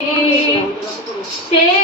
तेरे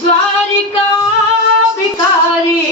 द्वार का भिखारी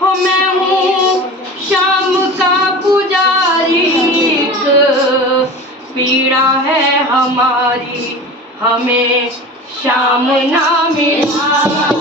हो, मैं हूँ शाम का पुजारी। पीड़ा है हमारी, हमें शाम ना मिला,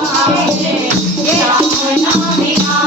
शाम ना मिला,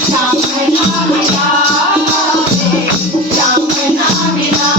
शाम ना मिला, शाम ना मिला।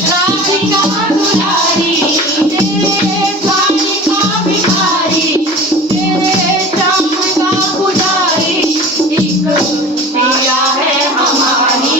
राधिका दुलारी, तेरे द्वार का भिखारी, तेरे शाम का पुजारी। एक पीड़ा है हमारी,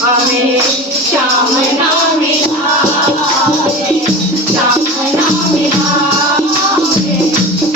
हमें शाम ना मिला, शाम ना मिला,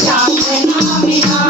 शाम ना मिला।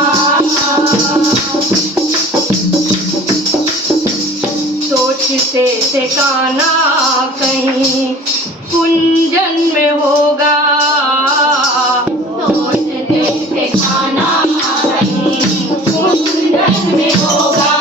सोचते थे काना कहीं कुंजन में होगा, सोचते थे काना कहीं कुंजन में होगा।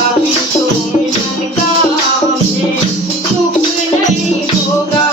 अभी तो मिलन का हमें सुख नहीं होगा,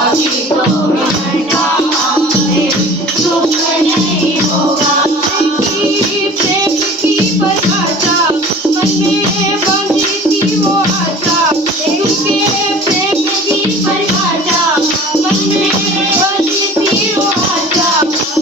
अभी तो मिलन का हमें सुख नहीं होगा। प्रेम की परिभाषा मन में बंधी थी वो आशा, क्योंकि प्रेम की परिभाषा मन में बंधी थी वो आशा।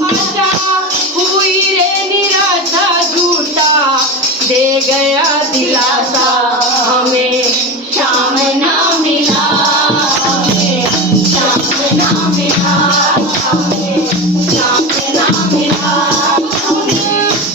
आशा हुई रे निराशा, झूठा दे गया दिलासा, हमें शाम ना मिला, हमें शाम ना मिला, हमें शाम ना मिला।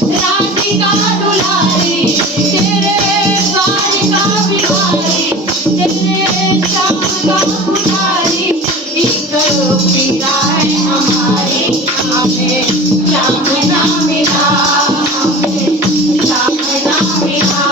राधिका दुलारी, तेरे द्वार का भिखारी, तेरे शाम का पुजारी। एक पीड़ा है हमारी, हमें शाम ना मिला, हमें शाम ना मिला,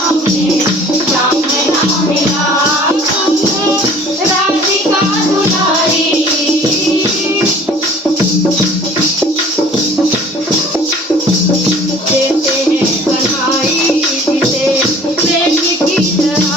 हमें शाम ना मिला। राधिका दुलारी, देते हैं कन्हई जिसे प्रेम की तरह,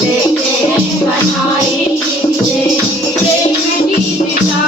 देते हैं कन्हई जिसे प्रेम की दिशा।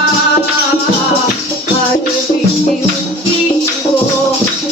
हर विधि उसकी वो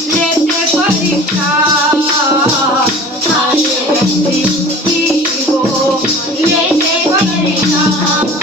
लेते परीक्षा, हर विधि उसकी वो लेते परीक्षा।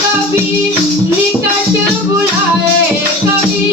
कभी निकट बुलाए, कभी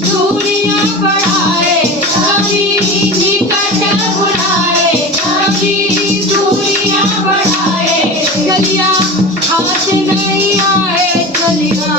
दूरियां बढ़ाए, कभी निकट बुलाए, कभी दूरियां बढ़ाए। चलिया हाथ नहीं आए, चलिया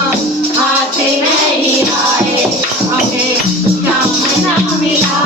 हाथ नहीं आए, हमें शाम ना मिला,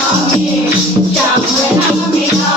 हमें शाम ना मिला,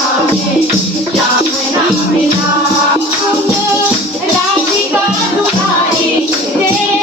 हमें शाम ना मिला। राधिका दुलारी, तेरे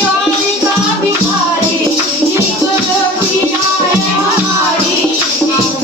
द्वार का भिखारी, एक पीड़ा है हमारी, एक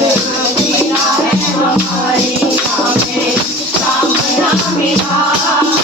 पीड़ा है हमारी, हमें शाम ना मिला,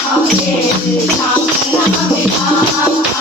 हमें शाम ना मिला,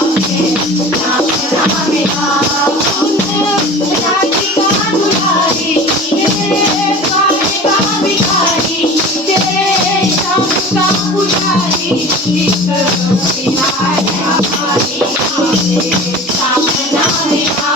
हमें शाम ना मिला। राधिका दुलारी, तेरे द्वार का भिखारी, तेरे शाम का पुजारी। एक पीड़ा है हमारी, हमें शाम ना मिला,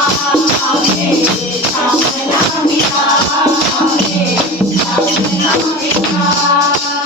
हमें शाम ना मिला, हमें शाम ना मिला।